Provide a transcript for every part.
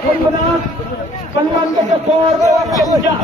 pemenang peluang kejepor kerja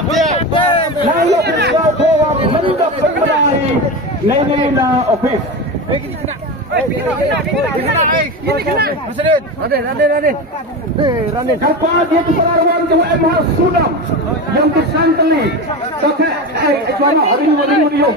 lalu berbawa mendak pemenang Nenena Office. Kapal dia terlawan ke MH Sudam yang disanteli. Juara hari video.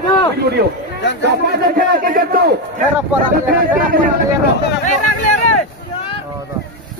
Kapal dia ke jatuh.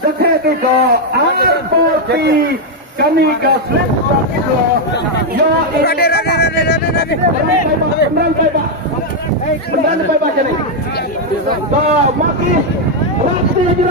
Dekat itu Arpoti kami gaslit itu. Ya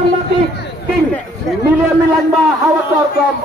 mati king milian bah hawat torkom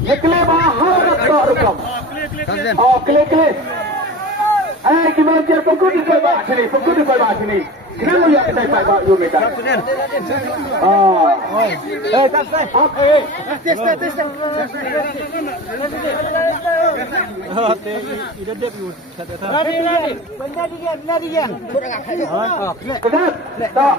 klik hawat torkom klik gimana dia pukul di bawah sini kenapa ya kita bawah you meter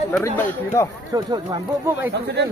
Lari baik itu dah. Cuman bu baik itu dah.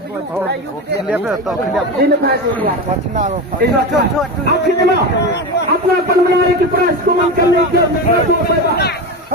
Lihat tak? Ini pasal ya. Akhirnya mah. Apa yang menarik kepres kumankan liga satu apa?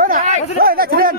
Nak ceden.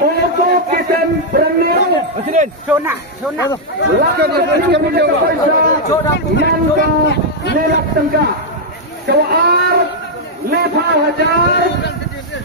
Untuk kita berniaga. Ceden. Sona. Yang merah tengah. Kawar lepa hajar.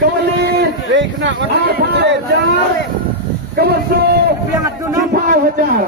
Kawali. Kena hajar. Kemasuk Jepang hajar.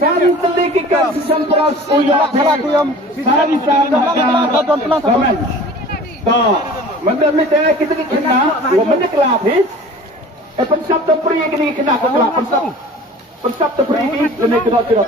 Sari telikikan sesampras uyap. Sari hajar. Komen. Menurut saya kita kena. Wamanya kelap ni. Pensap terperi ini kena kelap. Pensap terperi ini kena tidak.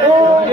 Daun.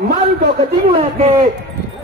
Man kau keting lagi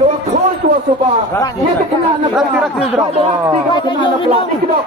tua khol tua subah ia kena nak kena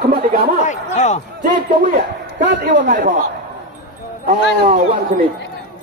kembali gama cip cawi kat iwan ngai pa wan sini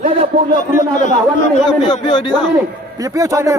lada punya pemenang dah wan ini Pio cari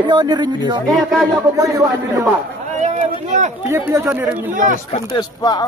Pio ni ring dia. Ia kaya ko poi wan ini pa Pio cari ring dia. Kendes pak.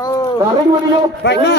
Ring video baik ni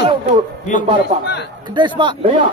lembar pak kendes pak. Ya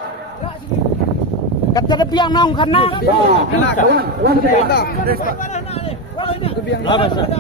Kata biang nong kena.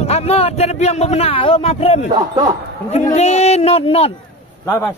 Ama ada biang benar, ma prem. Ini not.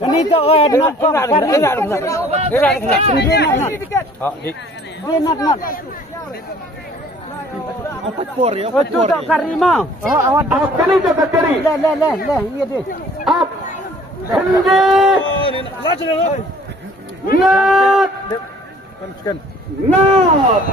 Ini tu not kong kari. Ini not. Apa por ya? Itu tak kari mah. Awak kali tu kari. Le, iya deh. Up. Kendi. Not. Not.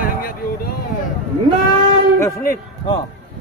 Nine. Senit.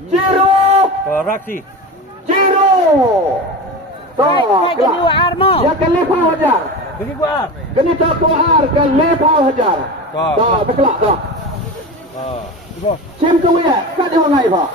Zero. Raksi. Zero. Kini war mo. Ya kalifa hajar. Kini war. Kini tak war kalifa hajar. Dah bekelak dah. Cim tu ya, kat dia ngai pa.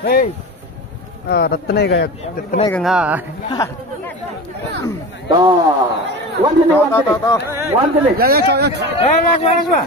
Hey. Datne gaya nga. Dah. Wan sini. Ya. Las.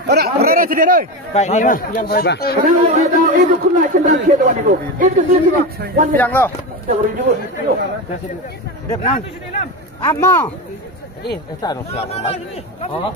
Ora sini oi. Baik ni mah. Yang baik. Itu kena cendera kita wan itu. Itu sini. Wan yang lo. Dep nang. Amma. Tak ada siapa lagi. Kelak.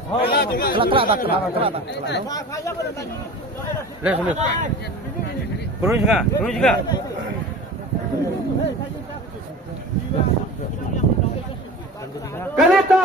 Lihat sini. Turun juga.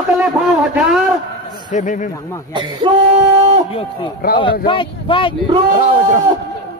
Kalifa hajar. So. Baik.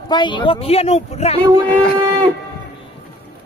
Baik. Wakian ra. Iwi.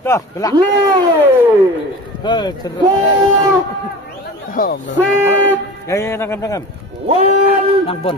Dah, gelak. Ya, nakam. One. Nang pun.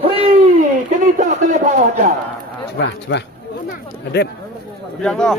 Three. Kini tak kalifa hajar. Coba. Adep. Biang loh.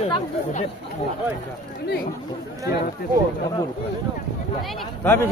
Habis.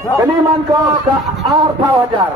Keniman ke Arfa Wajar.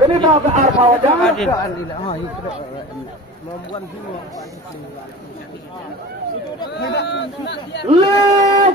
Keniman ke Arfa Wajar. Lek.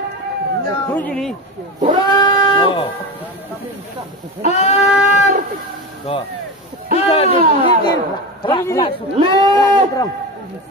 Terus ini. Urang. Ar. Tuh. Lek.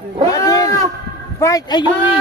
Rajin. Fight Ayumi.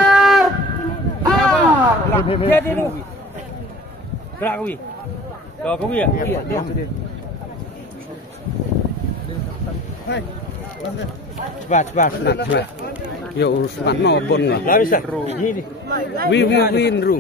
Jadi tu. Gerak kuwi. Kau kuwi ya? Iya, dia. Cepat, nak. Yo urus mat mau bon nggak? Dah bisa. Ini. Win ru.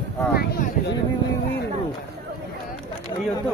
Iyo tu.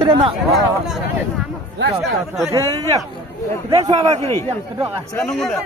Tidak nak. Jadi dia siapa sini? Sekarang nunggu dah.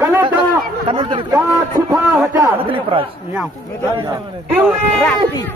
Kanada. Arfa Wajar. Nyam. Iwi.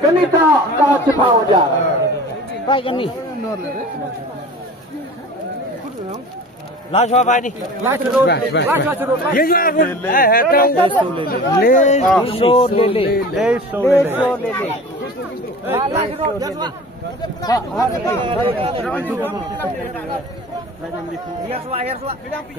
Kanita ke Arfa Wajar. Baik kan ni. Lah siapa ini? Dia jual aku. Tahu. Lele.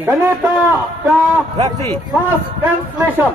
Kanita ke Laksi. Fast Translation.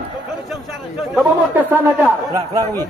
Kebumut ke Sanajar. Kelak kuwi.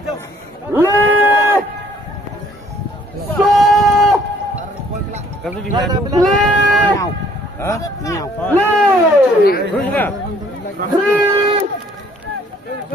Le. So. Kamu di mana? Le. Hah? Le. Terus enggak?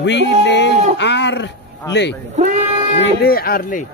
Wile Arle.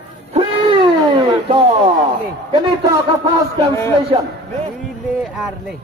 Kanita ke Fast Translation. Wile Arle.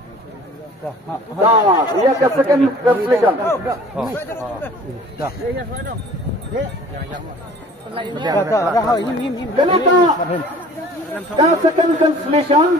Ia ke Second Translation. Kanita ke Second Translation.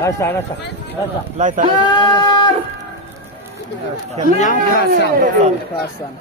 Rasa.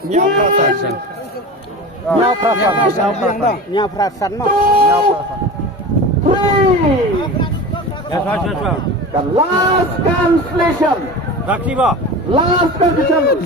Nyam perasan. Ya, suara. The last translation. Laksi bah. Last translation.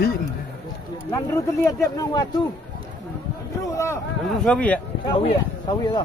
Landru tu lihat dia nang watu. Itu sawi ya? Sawi dah.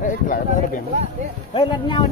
Kelak ada biang. Lan nyau.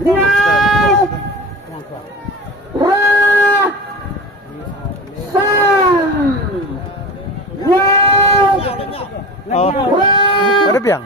Ada biang.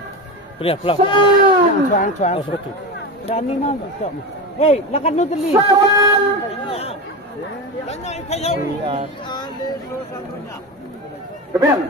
Pulang. Cuan. Dan ni mau besok. Hei, lakan nu teli. Kebiang.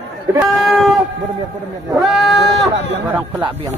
Orang pelak biang.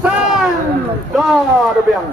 Kebiang.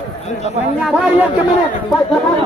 Bayar ke minit. Baik, kebiang.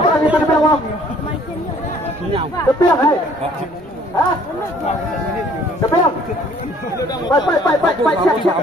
Nyau. Kebiang, hai. Hah? Kebiang. Baik. Siap.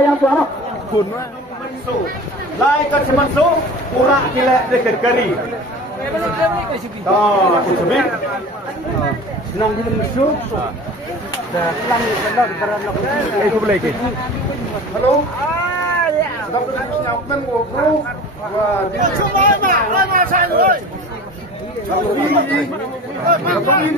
Yang suara. Lai kan semanso, urak kilek dekat kari. Sebab Senang bila masuk. Dah kelang beran. Itu boleh ke? Halo.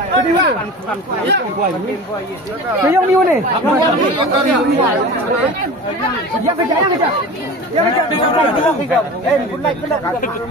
Jadi wah. Yang ni ni. Yang kerja. Mulai kelak.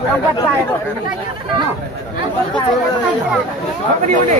Yang batai tu. Apa ni ni?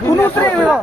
Kuno sering lo.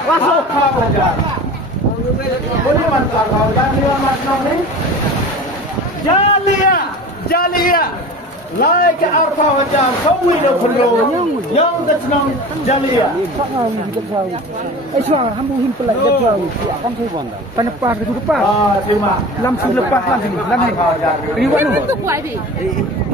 Masuk kau aja. Boleh mantap kau. Jangan macam ni. Jalia. Lai ke arfa macam kau ini perlu. Yang tersenang Jalia. Suara hambu himpel lagi jauh. Akan saya benda. Penepas itu lepas. Terima. Langsung lepas lah sini. Langsung. Riwayat tu.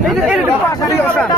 Ini lepas hari asal.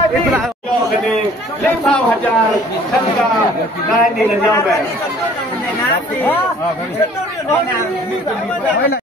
Yo kini lepau hajar sangka naik di lejau bek.